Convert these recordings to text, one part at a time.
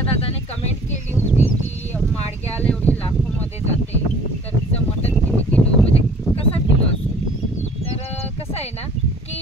एका दादाने कमेंट केली होती की माडग्याला एवढी लाखोमध्ये जाते तर तिचं मटण किती किलो म्हणजे कसा किलो असेल। तर कसं आहे ना की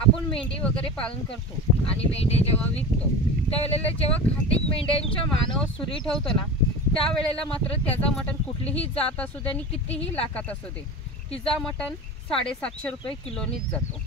आपण मेंढी वगैरे पालन करतो आणि मेंढ्या जेव्हा विकतो त्यावेळेला जेव्हा खाटीक मेंढ्यांच्या मानावर सुरी ठेवतो ना त्यावेळेला मात्र त्याचा मटण कुठलीही जात असू दे आणि कितीही लाखात असू दे तिचा मटण 750 रुपये किलोनीच जातो।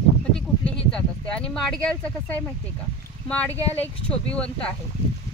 मग ती कुठलीही जात असते। आणि माडग्यालचं कसं आहे माहिती आहे का, माडग्याल एक शोभिवंत आहे।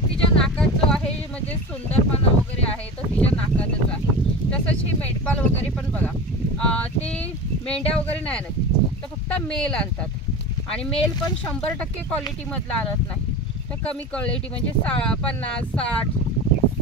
तिच्या नाकात जो आहे म्हणजे सुंदरपणा वगैरे आहे तो तिच्या नाकातच आहे। तसंच ही मेंढपाल वगैरे पण बघा ते मेंढ्या वगैरे नाही आणत तर फक्त मेल आणतात आणि मेल पण 100% क्वालिटीमधला आणत नाही तर कमी क्वालिटी म्हणजे 50, 60,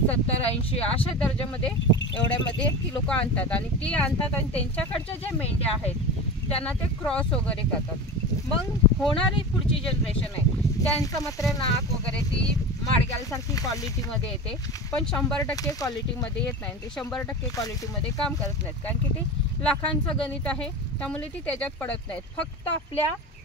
70, 80 अशा दर्जामध्ये एवढ्यामध्ये ती लोक आणतात आणि ती आणतात आणि त्यांच्याकडच्या ज्या मेंढ्या आहेत त्यांना ते क्रॉस वगैरे करतात। मग होणारी पुढची जनरेशन आहे त्यांचं मात्र नाक वगैरे ती माडग्यालसारखी क्वालिटीमध्ये येते पण 100% क्वालिटीमध्ये येत नाही। ते 100% क्वालिटीमध्ये काम करत नाहीत कारण की ते लाखांचं गणित आहे त्यामुळे ती त्याच्यात पडत नाहीत। फक्त आपल्या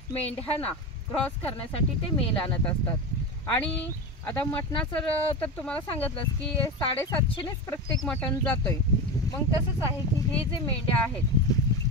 मेंढ्यांना क्रॉस करण्यासाठी ते मेल आणत असतात। आणि आता मटणाचं तर तुम्हाला सांगितलंच की 750नेच प्रत्येक मटण जातोय। मग तसंच आहे की हे जे मेंढ्या आहेत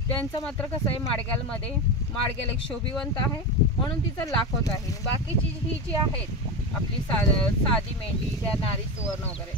त्यांचं मात्र कसं आहे माडग्यालमध्ये माडग्याल एक शोभिवंत आहे म्हणून तिचं लाखोत आहे। बाकीची ही जी आहेत आपली साधी मेंढी त्या नारी सुवर्ण वगैरे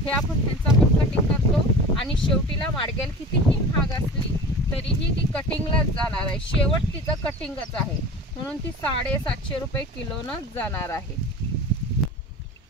हे आपण त्यांचं पण कटिंग करतो आणि शेवटीला माडग्याल कितीही महाग असली तरीही ती कटिंगलाच जाणार आहे। शेवट तिचं कटिंगच आहे म्हणून ती 750 रुपये किलोनच जाणार आहे।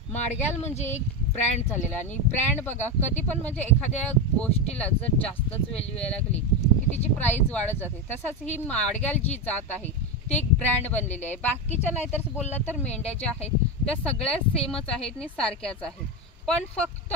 माडग्याल म्हणजे एक ब्रँड झालेला आणि ब्रँड बघा कधी पण म्हणजे एखाद्या गोष्टीला जर जास्तच व्हॅल्यू यायला लागली की तिची प्राइस वाढत जाते। तसंच ही माडग्याल जी जात आहे ती एक ब्रँड बनलेली आहे। बाकीच्या नाही तर बोललं तर मेंढ्या ज्या आहेत त्या सगळ्या सेमच आहेत आणि सारख्याच आहेत पण फक्त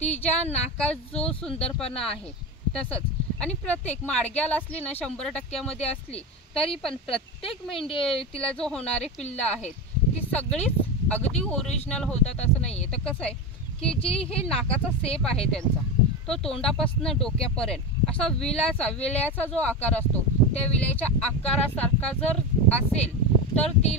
तिच्या नाकात जो सुंदरपणा आहे तसंच आणि प्रत्येक माडग्याल असली ना 100% असली तरी पण प्रत्येक मेंढी तिला जो होणारे पिल्लं आहेत ती सगळीच अगदी ओरिजिनल होतात असं नाहीये। तर कसं आहे की जी हे नाकाचा सेप आहे त्यांचा तो तोंडापासून डोक्यापर्यंत असा विळ्याचा जो आकार असतो त्या विळ्याच्या आकारासारखा जर असेल तर ती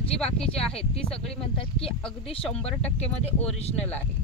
जी बाकीची आहेत ती सगळी म्हणतात की अगदी 100% मध्ये ओरिजिनल आहे।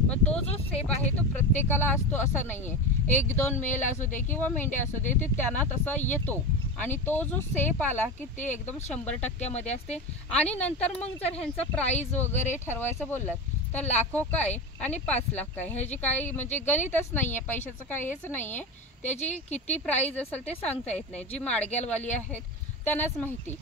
मग तो जो सेप आहे तो प्रत्येकाला असतो असं नाहीये। 1-2 मेल असू दे किंवा मेंढ्या असू दे ते त्यांना तसा येतो आणि तो जो सेप आला की ते एकदम 100% मध्ये असते। आणि नंतर मग जर ह्यांचा प्राइस वगैरे ठरवायचं बोललं तर लाखो काय आणि 5 लाख काय ह्याची काही म्हणजे गणितच नाहीये, पैशाचं काय हेच नाहीये। त्याची किती प्राइस असेल ते सांगता येत नाही। जी माडग्यालवाली आहेत त्यांनाच माहिती।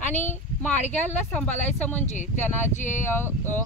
आणि माडग्यालला सांभाळायचं म्हणजे त्यांना जे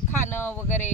खाणं वगैरे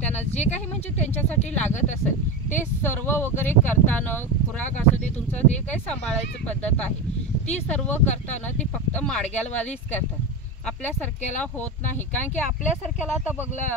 त्यांना जे काही म्हणजे त्यांच्यासाठी लागत असेल ते सर्व वगैरे करताना खुराक असू दे तुमचं जे काही सांभाळायची पद्धत आहे ती सर्व करताना ती फक्त माडग्यालवालीच करतात, आपल्यासारख्याला होत नाही। कारण की आपल्यासारख्याला आता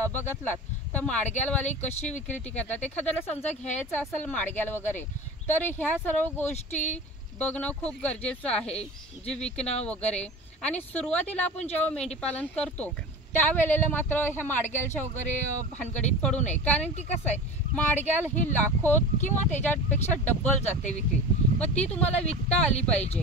बघतलात तर माडग्यालवाली कशी विक्री करतात। एखाद्याला समजा घ्यायचं असेल माडग्याल वगैरे तर ह्या सर्व गोष्टी बघणं खूप गरजेचं आहे जी विकणं वगैरे। आणि सुरुवातीला आपण जेव्हा मेंढीपालन करतो त्यावेळेला मात्र ह्या माडग्यालच्या वगैरे भानगडीत पडू नये कारण की कसं आहे माडग्याल ही लाखोत किंवा त्याच्यापेक्षा डबल जाते विक्री। मग ती तुम्हाला विकता आली पाहिजे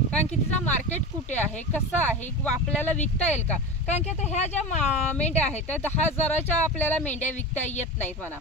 कारण की तिचा मार्केट कुठे आहे कसं आहे आपल्याला विकता येईल का। कारण की आता ह्या ज्या मेंढ्या आहेत त्या 10,000च्या आपल्याला मेंढ्या विकता येत नाहीत म्हणा।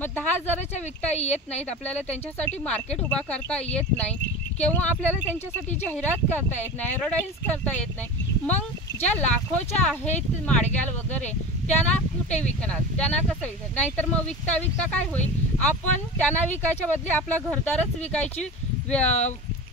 मग 10,000च्या विकता येत नाहीत आपल्याला त्यांच्यासाठी मार्केट उभा करता येत नाही किंवा आपल्याला त्यांच्यासाठी जाहिरात करता येत नाही, ॲडव्हर्टाईज करता येत नाही। मग ज्या लाखोच्या आहेत माडग्याल वगैरे त्यांना कुठे विकणार, त्यांना कसं विकणार। नाहीतर मग विकता काय होईल आपण त्यांना विकायच्या बदली आपला घरदारच विकायची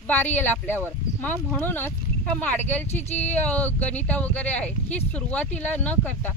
बारी येईल आपल्यावर। मग म्हणूनच ह्या माडग्यालची जी गणितं वगैरे आहेत ही सुरुवातीला न करता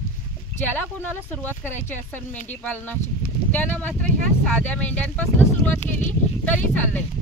ज्याला कोणाला सुरुवात करायची असेल मेंढी पालनाची त्यानं मात्र ह्या साध्या मेंढ्यांपासून सुरुवात केली तरी चाललंय।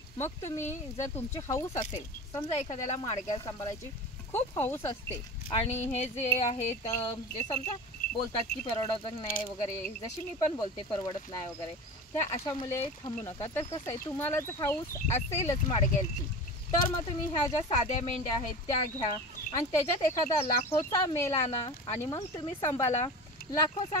मग तुम्ही जर तुमची हौस असेल समजा एखाद्याला माडग्याल सांभाळायची खूप हौस असते आणि हे जे आहेत जे समजा बोलतात की परवडत नाही वगैरे जशी मी पण बोलते परवडत नाही वगैरे त्या अशा मुले थांबू नका। तर कसं आहे तुम्हाला जर हौस असेलच माडग्यालची तर मग तुम्ही ह्या ज्या साध्या मेंढ्या आहेत त्या घ्या आणि त्याच्यात एखादा लाखोचा मेल आणा आणि मग तुम्ही सांभाळा। लाखोचा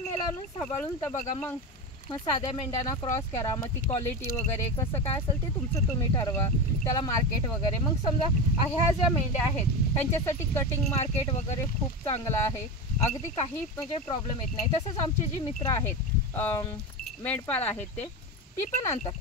मेल आणून सांभाळून तर बघा मग साध्या मेंढ्यांना क्रॉस करा। मग ती क्वालिटी वगैरे कसं काय असेल ते तुमचं तुम्ही ठरवा त्याला मार्केट वगैरे। मग समजा ह्या ज्या मेंढ्या आहेत त्यांच्यासाठी कटिंग मार्केट वगैरे खूप चांगलं आहे अगदी काही म्हणजे प्रॉब्लेम येत नाही। तसंच आमचे जे मित्र आहेत मेंढपाळ आहेत ती पण आणतात।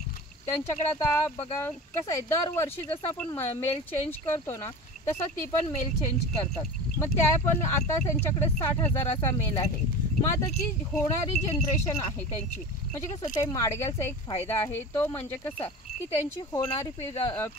त्यांच्याकडे आता बघा कसं आहे, दरवर्षी जसं आपण मेल चेंज करतो ना तसं ती पण मेल चेंज करतात। मग त्या पण आता त्यांच्याकडे 60,000चा मेल आहे। मग आता जी होणारी जनरेशन आहे त्यांची म्हणजे कसं, ते माडग्यालचा एक फायदा आहे तो म्हणजे कसं की त्यांची होणारी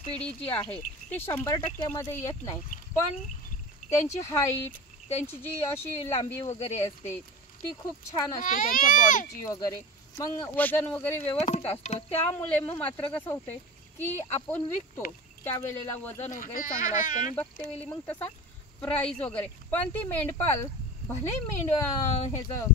पिढी जी आहे ती 100% येत नाही, पण त्यांची हाईट, त्यांची जी अशी लांबी वगैरे असते ती खूप छान असते त्यांच्या बॉडीची वगैरे, मग वजन वगैरे व्यवस्थित असतो। त्यामुळे मग मात्र कसं होते की आपण विकतो त्यावेळेला वजन वगैरे चांगलं असतं आणि बघते वेळी मग तसा प्राईज वगैरे। पण ती मेंढपाल भले ह्याचं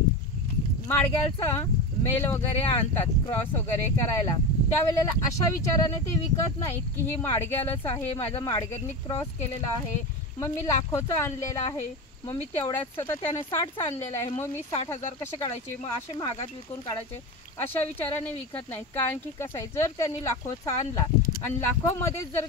माडग्यालचा मेल वगैरे आणतात क्रॉस वगैरे करायला, त्यावेळेला अशा विचाराने ते विकत नाहीत की ही माडग्यालच आहे, माझा माडग्यालनी क्रॉस केलेला आहे, मग मी लाखोचा आणलेला आहे, मग मी तेवढ्याच तर त्याने 60चा आणलेला आहे, मग मी 60,000 कसे काढायचे, मग असे महागात विकून काढायचे, अशा विचाराने विकत नाही। कारण की कसं आहे, जर त्यांनी लाखोचा आणला आणि लाखोमध्ये जर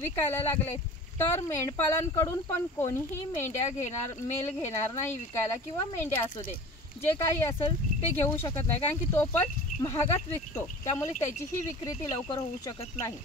विकायला लागले तर मेंढपालांकडून पण कोणीही मेंढ्या घेणार, मेल घेणार नाही विकायला, किंवा मेंढ्या असू दे जे काही असेल ते घेऊ शकत नाही, कारण की तो पण महागात विकतो, त्यामुळे त्याचीही विक्री लवकर होऊ शकत नाही।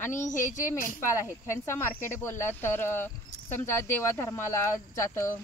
आणि हे जे मेंढपाल आहेत ह्यांचा मार्केट बोलला तर समजा देवाधर्माला जातं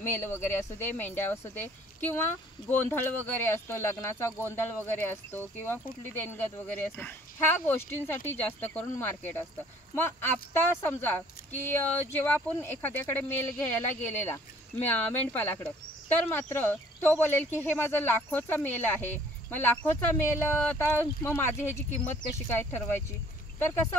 मेल वगैरे असू दे, मेंढ्या असू दे, किंवा गोंधळ वगैरे असतो, लग्नाचा गोंधळ वगैरे असतो, किंवा कुठली देणगत वगैरे असते, ह्या गोष्टींसाठी जास्त करून मार्केट असतं। मग आता समजा की जेव्हा आपण एखाद्याकडे मेल घ्यायला गेलेला मेंढपालाकडं, तर मात्र तो बोलेल की हे माझं लाखोचा मेल आहे, मग लाखोचा मेल आता मग माझी ह्याची किंमत कशी काय ठरवायची। तर कसं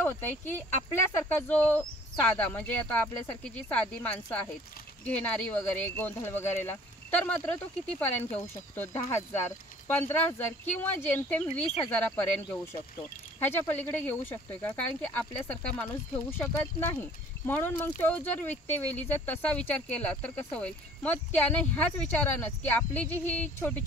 होतंय की आपल्यासारखा जो साधा म्हणजे आता आपल्यासारखी जी साधी माणसं आहेत घेणारी वगैरे गोंधळ वगैरेला, तर मात्र तो कितीपर्यंत घेऊ शकतो, 10,000, 15,000 किंवा जेमतेम 20,000पर्यंत घेऊ शकतो। ह्याच्या पलीकडे घेऊ शकतोय का, कारण की आपल्यासारखा माणूस घेऊ शकत नाही। म्हणून मग तो जर विकते वेळी जर तसा विचार केला तर कसं होईल, मग त्याने ह्याच विचारानंच की आपली जी ही छोटी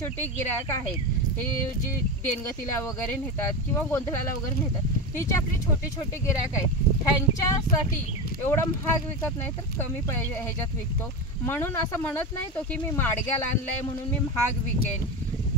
छोटी गिरायक आहेत, हे जी देणगतीला वगैरे नेतात किंवा गोंधळाला वगैरे नेतात, ही जी आपली छोटी छोटी गिरायक आहेत ह्यांच्यासाठी एवढा महाग विकत नाही तर कमी पैसे ह्याच्यात विकतो। म्हणून असं म्हणत नाही तो की मी माडग्याल आणलाय म्हणून मी महाग विकेन।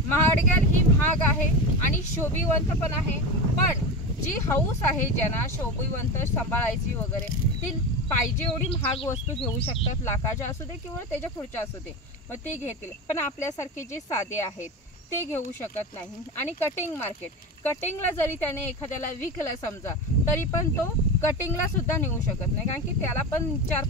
माडग्याल ही महाग आहे आणि शोभिवंत पण आहे, पण जी हौस आहे ज्यांना शोभिवंत सांभाळायची वगैरे, ती पाहिजे एवढी महाग वस्तू घेऊ शकतात, लाखाच्या असू दे किंवा त्याच्या पुढच्या असू दे, मग ते घेतील। पण आपल्यासारखे जे साधे आहेत ते घेऊ शकत नाही। आणि कटिंग मार्केट, कटिंगला जरी त्याने एखाद्याला विकलं समजा, तरी पण तो कटिंगला सुद्धा नेऊ शकत नाही, कारण की त्याला पण 4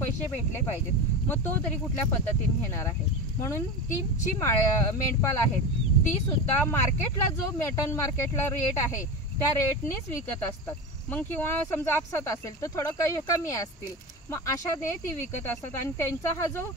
पैसे भेटले पाहिजेत, मग तो तरी कुठल्या पद्धतीने घेणार आहे। म्हणून ती जी मेंढपाल आहेत ती सुद्धा मार्केटला जो मटन मार्केटला रेट आहे त्या रेटनेच विकत असतात। मग किंवा समजा आपसात असेल तर थोडं काही कमी असतील, मग अशाने ती विकत असतात। आणि त्यांचा हा जो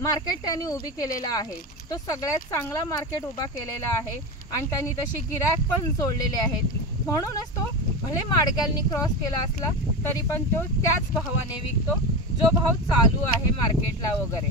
मार्केट त्यांनी उभी केलेला आहे तो सगळ्यात चांगला मार्केट उभा केलेला आहे आणि त्यांनी तशी गिरायक पण जोडलेले आहेत। म्हणूनच तो भले माडग्यालनी क्रॉस केला असला तरी पण तो त्याच भावाने विकतो जो भाव चालू आहे मार्केटला वगैरे।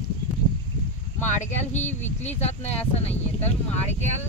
माडग्याल ही विकली जात नाही असं नाहीये, तर माडग्याल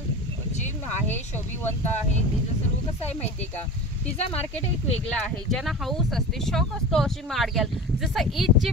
जी आहे शोभिवंत आहे तिचं सर्व कसं आहे माहिती का, तिचा मार्केट एक वेगळा आहे। ज्यांना हाऊस असते, शौक असतो अशी माडग्याल, जसं ईदची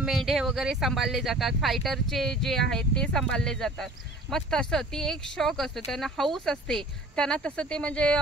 मेंढे वगैरे सांभाळले जातात, फायटरचे जे आहेत ते सांभाळले जातात, मग तसं ती एक शौक असतो, त्यांना हाऊस असते, त्यांना तसं ते म्हणजे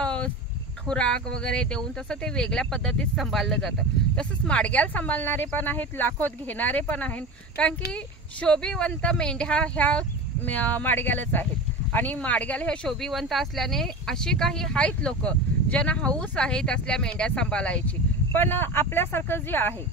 खुराक वगैरे देऊन तसं ते वेगळ्या पद्धतीत सांभाळलं जातं। तसंच माडग्याल सांभाळणारे पण आहेत, लाखोत घेणारे पण आहेत, कारण की शोभिवंत मेंढ्या ह्या माडग्यालच आहेत। आणि माडग्याल हे शोभिवंत असल्याने अशी काही आहेत लोक ज्यांना हाऊस आहे असल्या मेंढ्या सांभाळायची, पण आपल्यासारखं जे आहे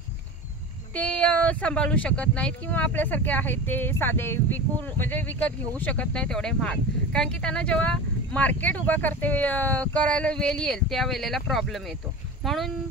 ते सांभाळू शकत नाहीत, किंवा आपल्यासारखे आहेत ते साधे विकून म्हणजे विकत घेऊ शकत नाहीत एवढे महाग, कारण की त्यांना जेव्हा मार्केट उभा करायला वेळ येईल त्या वेळेला प्रॉब्लेम येतो। म्हणून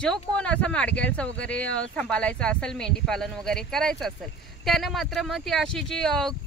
जो कोण असं माडग्यालचं वगैरे सांभाळायचं असेल, मेंढी पालन वगैरे करायचं असेल, त्यानं मात्र मग ती अशी जी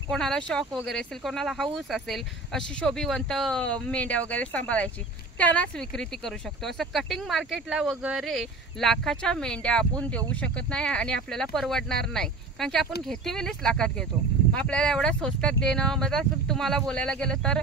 कोणाला शौक वगैरे असेल, कोणाला हाऊस असेल अशी शोभिवंत मेंढ्या वगैरे सांभाळायची, त्यांनाच विक्री करू शकतो। असं कटिंग मार्केटला वगैरे लाखाच्या मेंढ्या आपण देऊ शकत नाही आणि आपल्याला परवडणार नाही, कारण की आपण घेते वेळेस लाखात घेतो, मग आपल्याला एवढ्या स्वस्तात देणं, म्हणजे तुम्हाला बोलायला गेलं तर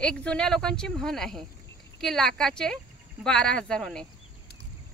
एक जुन्या लोकांची म्हण आहे की लाखाचे 12,000 होणे।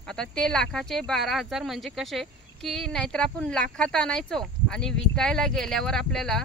आता ते लाखाचे 12,000 म्हणजे कसे की नाहीतर आपण लाखात आणायचो आणि विकायला गेल्यावर आपल्याला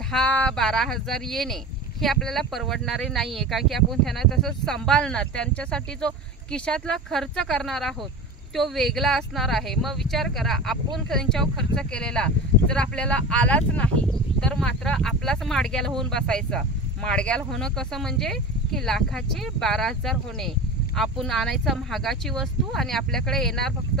10-12 हजार येणे हे आपल्याला परवडणारे नाहीये, कारण की आपण त्यांना तसं सांभाळणार, त्यांच्यासाठी जो खिशातला खर्च करणार आहोत तो वेगळा असणार आहे। मग विचार करा, आपण त्यांच्यावर खर्च केलेला जर आपल्याला आलाच नाही तर मात्र आपलाच माडग्याल होऊन बसायचा। माडग्याल होणं कसं म्हणजे की लाखाचे 12,000 होणे, आपण आणायचं महागाची वस्तू आणि आपल्याकडे येणार फक्त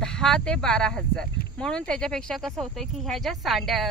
10 ते 12,000। म्हणून त्याच्यापेक्षा कसं होतं की ह्या ज्या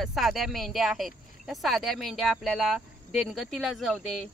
साध्या मेंढ्या आहेत त्या साध्या मेंढ्या आपल्याला देणगतीला जाऊ दे,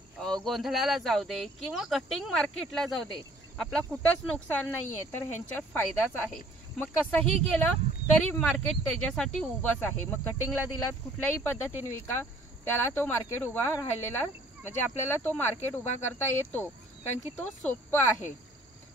गोंधळाला जाऊ दे किंवा कटिंग मार्केटला जाऊ दे, आपला कुठंच नुकसान नाहीये, तर ह्यांच्यात फायदाच आहे। मग कसंही गेलं तरी मार्केट त्याच्यासाठी उभाच आहे। मग कटिंगला दिलात कुठल्याही पद्धतीने विका, त्याला तो मार्केट उभा राहिलेला म्हणजे आपल्याला तो मार्केट उभा करता येतो, कारण की तो सोपं आहे।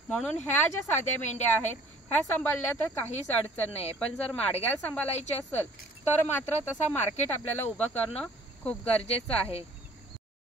म्हणून ह्या ज्या साध्या मेंढ्या आहेत ह्या सांभाळल्या तर काहीच अडचण नाही, पण जर माडग्याल सांभाळायची असेल तर मात्र तसा मार्केट आपल्याला उभा करणं खूप गरजेचं आहे।